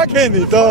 გაკენითო?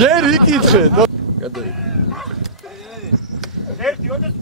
ჯერ იკითხე. გადაი. ერთი ოდეს.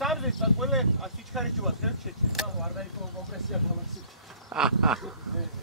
სამზის ყველა სიჩქარი ჯუას ერთ შეჭი. არ დაიქო კომპრესია თამაში.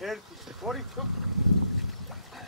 ერთი, ორი.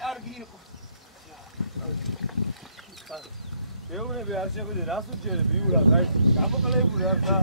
კარგი იყო. ეუბნები არ შეგვიდი რას უჯერებ იურა, აი გამოკლებული არ და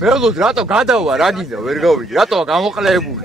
მე ვთქვი რატო გადავა რა გინდა ვერ გავიდი რატოა გამოკლებული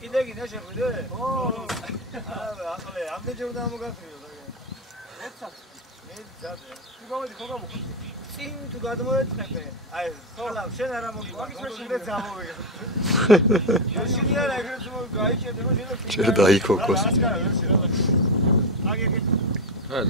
კიდე გინდა შეგვიდე? ო ახლა ამდენჯერ უნდა მოგაქრიო ეცაც მე ძადე თუ გავედი ხო გამოხდი წინ თუ გადმოეწყებე აი ხოლა შენ არა მოგიყვარს მე ძამოვე შენი არა ეგრეთ გაიჭედე რომ შენ ჯერ დაიქოქოს აგე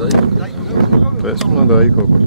დაიქოქოს პესმა დაიქოქოს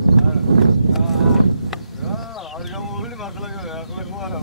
არ გამოვილი მართლა ახლა ხო არა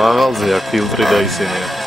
მაღალზე აქ ფილტრი და ისინია